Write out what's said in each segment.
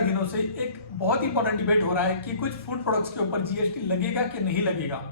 दिनों से एक बहुत इंपॉर्टेंट डिबेट हो रहा है कि कुछ फूड प्रोडक्ट्स के ऊपर जीएसटी लगेगा कि नहीं लगेगा।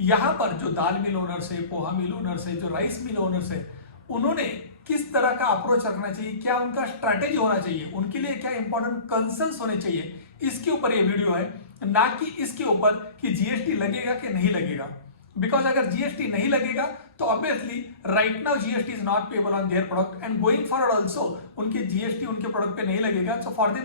यहाँ पर जो दाल मिल ओनर्स है, पोहा मिल ओनर्स है, जो राइस मिल ओनर्स है, उन्होंने किस तरह का अप्रोच रखना चाहिए, क्या उनका स्ट्रैटेजी होना चाहिए, उनके लिए क्या इंपॉर्टेंट कंसर्न्स होने चाहिए, इसके ऊपर ये वीडियो है, ना कि इसके ऊपर कि जीएसटी लगेगा कि नहीं लगेगा। बिकॉज अगर जीएसटी नहीं लगेगा तो obviously right now GST is not payable on there product and going forward also उनके जीएसटी उनके प्रोडक्ट पे नहीं लगेगा, so for them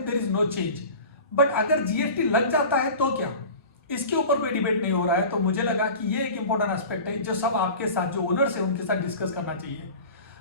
there is no change. But अगर जीएसटी लग जाता है तो क्या, इसके ऊपर कोई डिबेट नहीं हो रहा है। तो मुझे लगा कि ये एक इंपॉर्टेंट एस्पेक्ट है जो सब आपके साथ जो ओनर्स है उनके साथ डिस्कस करना चाहिए।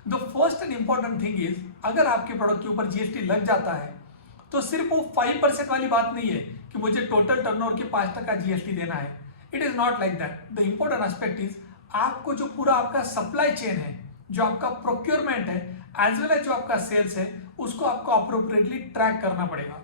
The first and important thing is, अगर आपके प्रोडक्ट के ऊपर जीएसटी लग जाता है तो सिर्फ वो 5% वाली बात नहीं है कि मुझे टोटल टर्नओवर के 5% जीएसटी देना है। It is not like that. The important aspect is आपको जो पूरा आपका सप्लाई चेन है, जो आपका प्रोक्योरमेंट है, एज वेल एज जो आपका सेल्स है, उसको आपको अप्रोप्रिएटली ट्रैक करना पड़ेगा।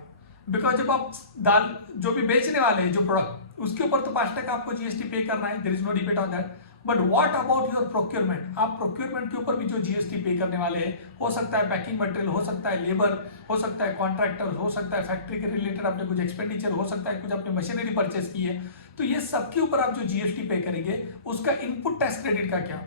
बिकॉज जब आप दाल जो भी बेचने वाले हैं जो प्रोडक्ट, उसके ऊपर तो 5% आपको जीएसटी पे करना है, there is no debate on that. But what about your procurement, आप प्रोक्योरमेंट के ऊपर भी जो जीएसटी पे करने वाले हैं, हो सकता है पैकिंग मटेरियल, हो सकता है लेबर, हो सकता है कॉन्ट्रैक्टर, हो सकता है फैक्ट्री के रिलेटेड आपने कुछ एक्सपेंडिचर, हो सकता है कुछ आपने मशीनरी परचेस की है, तो ये सबके ऊपर आप जो जीएसटी पे करेंगे उसका इनपुट टैक्स क्रेडिट का क्या।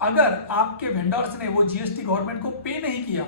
अगर आपके वेंडर्स ने वो जीएसटी गवर्नमेंट को पे नहीं किया,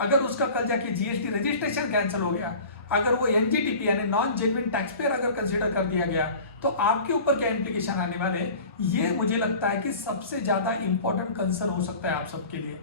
अगर उसका कल जाके जीएसटी रजिस्ट्रेशन कैंसिल हो गया, अगर वो एनजीटीपी यानी नॉन जेन्युइन टैक्स पेयर अगर कंसीडर कर दिया गया, तो आपके ऊपर क्या इंप्लीकेशन आने वाले हैं, ये मुझे लगता है कि सबसे ज्यादा इंपॉर्टेंट कंसर्न हो सकता है आप सबके लिए।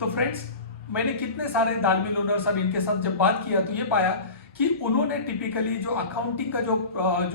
तो फ्रेंड्स, मैंने कितने सारे दाल मिल ओनर्स और इनके साथ जब बात किया तो ये पाया कि उन्होंने टिपिकली जो अकाउंटिंग का जो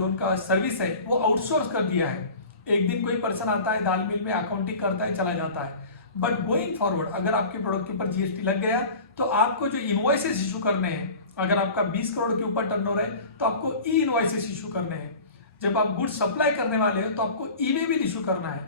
उनका सर्विस है वो आउटसोर्स कर दिया है। एक दिन कोई पर्सन आता है दाल मिल में, अकाउंटिंग करता है, चला जाता है। बट गोइंग फॉरवर्ड अगर आपके प्रोडक्ट के ऊपर जीएसटी लग गया तो आपको जो इनवॉइसेस इशू करने हैं, अगर आपका 20 करोड़ के ऊपर टर्नओवर है तो आपको ई इनवॉइसेस इशू करने हैं। जब आप गुड्स सप्लाई करने वाले हो तो आपको ई वे बिल इशू करना है।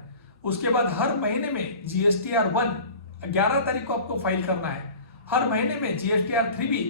उसके बाद हर महीने में जीएसटीआर 1 11 तारीख को आपको फाइल करना है। हर महीने में जीएसटीआर 3 भी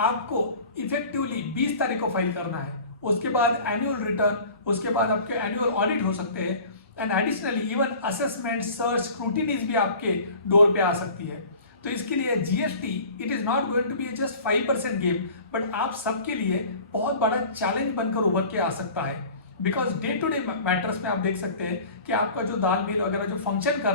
आपको इफेक्टिवली 20 तारीख को फाइल करना है। उसके बाद एनुअल रिटर्न, उसके बाद आपके एनुअल ऑडिट हो सकते हैं, and additionally even assessment, search, scrutinies भी आपके डोर पे आ सकती है। तो इसके लिए GST it is not going to be just 5% game, but आप सबके लिए बहुत बड़ा चैलेंज बनकर उभर के आ सकता है। Because day to day matters में आप देख सकते हैं कि आपका जो दाल मिल वगैरह जो फंक्शन कर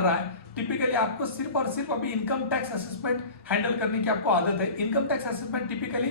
रहा है, टिपिकली आपको सिर्फ और सिर्फ अभी इनकम टैक्स असेसमेंट हैंडल करने की आपको आदत है। Income tax assessment typically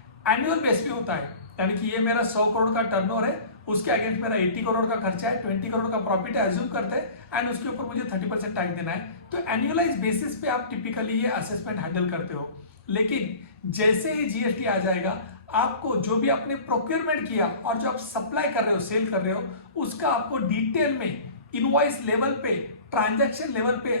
annual base पे होता है, यानी कि ये मेरा 100 करोड़ का टर्नओवर है, उसके अगेंस्ट मेरा 80 करोड़ का खर्चा है, 20 करोड़ का प्रॉफिट है एज्यूम करते हैं, एंड उसके ऊपर मुझे 30% टैक्स देना है। तो एनुअलाइज बेसिस पे आप टिपिकली ये असेसमेंट हैंडल करते हो। लेकिन जैसे ही जीएसटी आ जाएगा, आपको जो भी आपने प्रोक्योरमेंट किया और जो आप सप्लाई कर रहे हो, सेल कर रहे हो, उसका आपको डिटेल में इनवॉइस लेवल पे, ट्रांजैक्शन लेवल पे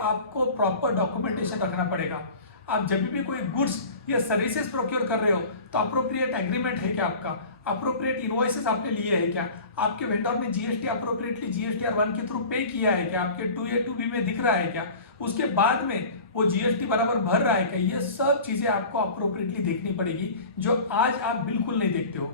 आपको प्रॉपर डॉक्यूमेंटेशन रखना पड़ेगा। आप जब भी कोई गुड्स या सर्विसेज प्रोक्योर कर रहे हो तो अप्रोप्रिएट एग्रीमेंट है क्या आपका, अप्रोप्रिएट इनवॉइसेस आपने लिए हैं क्या, आपके वेंडर ने जीएसटी अप्रोप्रिएटली जीएसटीआर 1 के थ्रू पे किया है क्या, आपके 2A 2B में दिख रहा है क्या, उसके बाद में वो जीएसटी बराबर भर रहा है क्या, ये सब चीजें आपको अप्रोप्रिएटली देखनी पड़ेगी, जो आज आप बिल्कुल नहीं देखते हो।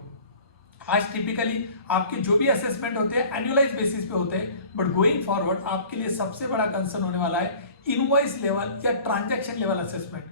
आज टिपिकली आपके जो भी असेसमेंट होते हैं एनुअलाइज बेसिस पे होते हैं, बट गोइंग फॉरवर्ड आपके लिए सबसे बड़ा कंसर्न होने वाला है इनवॉइस लेवल या ट्रांजैक्शन लेवल असेसमेंट।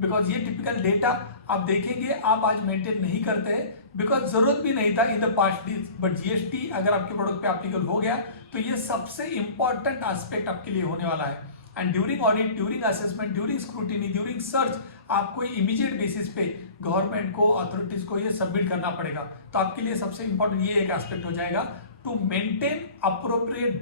बिकॉज ये टिपिकल डेटा आप देखेंगे आप आज मेंटेन नहीं करते हैं, बिकॉज जरूरत भी नहीं था in the past days, but GST अगर आपके प्रोडक्ट पे एप्लीकेबल हो गया तो ये सबसे इंपॉर्टेंट एस्पेक्ट आपके लिए होने वाला है। And during audit, during assessment, during scrutiny, during search आपको इमीडिएट बेसिस पे गवर्नमेंट को, अथॉरिटीज को ये सबमिट करना पड़ेगा। तो आपके लिए सबसे इंपॉर्टेंट ये एक एस्पेक्ट हो जाएगा to maintain appropriate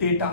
data.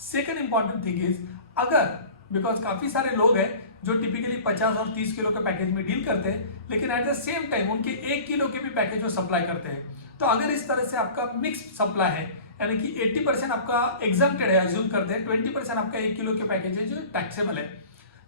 Second important thing is, अगर बिकॉज काफी सारे लोग हैं जो टिपिकली 50 और 30 किलो के पैकेज में डील करते हैं, लेकिन एट द सेम टाइम उनके 1 किलो के भी पैकेज वो सप्लाई करते हैं। तो अगर इस तरह से आपका मिक्स सप्लाई है, यानी कि 80% आपका एग्जम्प्टेड है, अज्यूम करते हैं 20% आपका 1 किलो के पैकेज है जो टैक्सेबल है,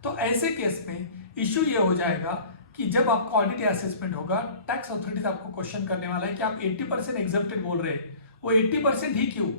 तो ऐसे केस में इश्यू ये हो जाएगा कि जब आपका ऑडिट या असेसमेंट होगा, टैक्स अथॉरिटीज आपको क्वेश्चन करने वाला है कि आप 80% एग्जम्प्टेड बोल रहे हैं, वो 80% ही क्यों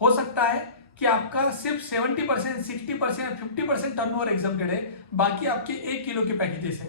हो सकता है कि आपका सिर्फ 70%, 60% या 50% टर्नओवर एग्जम्प्टेड है, बाकी आपके 1 किलो के पैकेजेस है।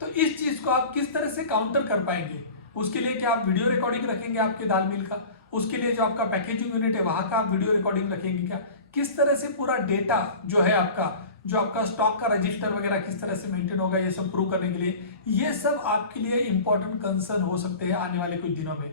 तो इस चीज को आप किस तरह से काउंटर कर पाएंगे, उसके लिए क्या आप वीडियो रिकॉर्डिंग रखेंगे आपके दाल मिल का, उसके लिए जो आपका पैकेजिंग यूनिट है वहां का आप वीडियो रिकॉर्डिंग रखेंगे क्या, किस तरह से पूरा डेटा जो है आपका जो आपका स्टॉक का रजिस्टर वगैरह किस तरह से मेंटेन होगा, ये सब प्रूव करने के लिए, ये सब आपके लिए इंपॉर्टेंट कंसर्न हो सकते हैं आने वाले कुछ दिनों में।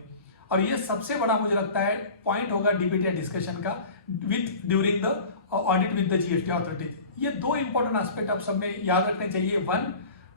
और ये सबसे बड़ा मुझे लगता है पॉइंट होगा डिबेट या डिस्कशन का with during the audit with the GST authority. ये दो इंपॉर्टेंट एस्पेक्ट आप सबने याद रखने चाहिए। वन,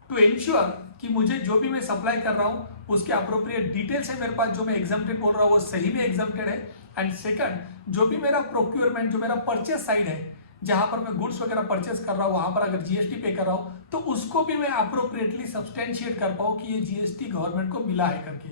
टू इंश्योर कि मुझे जो भी मैं सप्लाई कर रहा हूं उसके अप्रोप्रिएट डिटेल्स है मेरे पास, जो मैं एग्जाम्प्टेड बोल रहा हूं वो सही में एग्जाम्प्टेड है। एंड सेकंड, जो भी मेरा प्रोक्योरमेंट, जो मेरा परचेस साइड है, जहां पर मैं गुड्स वगैरह परचेस कर रहा हूं, वहां पर अगर जीएसटी पे कर रहा हूं तो उसको भी मैं अप्रोप्रिएटली सब्सटेंशिएट कर पाऊं कि ये जीएसटी गवर्नमेंट को मिला है करके।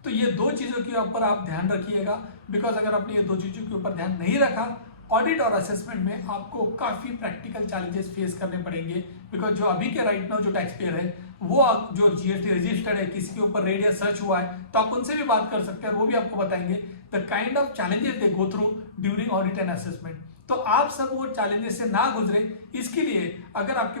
तो ये दो चीजों के ऊपर आप ध्यान रखिएगा, बिकॉज अगर आपने ये दो चीजों के ऊपर ध्यान नहीं रखा, ऑडिट और असेसमेंट में आपको काफी प्रैक्टिकल चैलेंजेस फेस करने पड़ेंगे। बिकॉज जो अभी के राइट नाउ जो टैक्स पेयर है, वो जो जीएसटी रजिस्टर्ड है, किसी के ऊपर रेड या सर्च हुआ है, तो आप उनसे भी बात कर सकते हैं और वो भी आपको बताएंगे the kind of challenges they go through during audit and assessment. तो आप सब वो चैलेंजेस से ना गुजरे, इसके लिए अगर आपके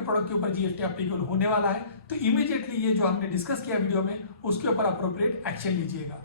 प्रोडक्ट के ऊपर जीएसटी एप्लीकेबल होने वाला है तो इमीडिएटली ये जो हमने डिस्कस किया वीडियो में, उसके ऊपर अप्रोप्रिएट एक्शन लीजिएगा।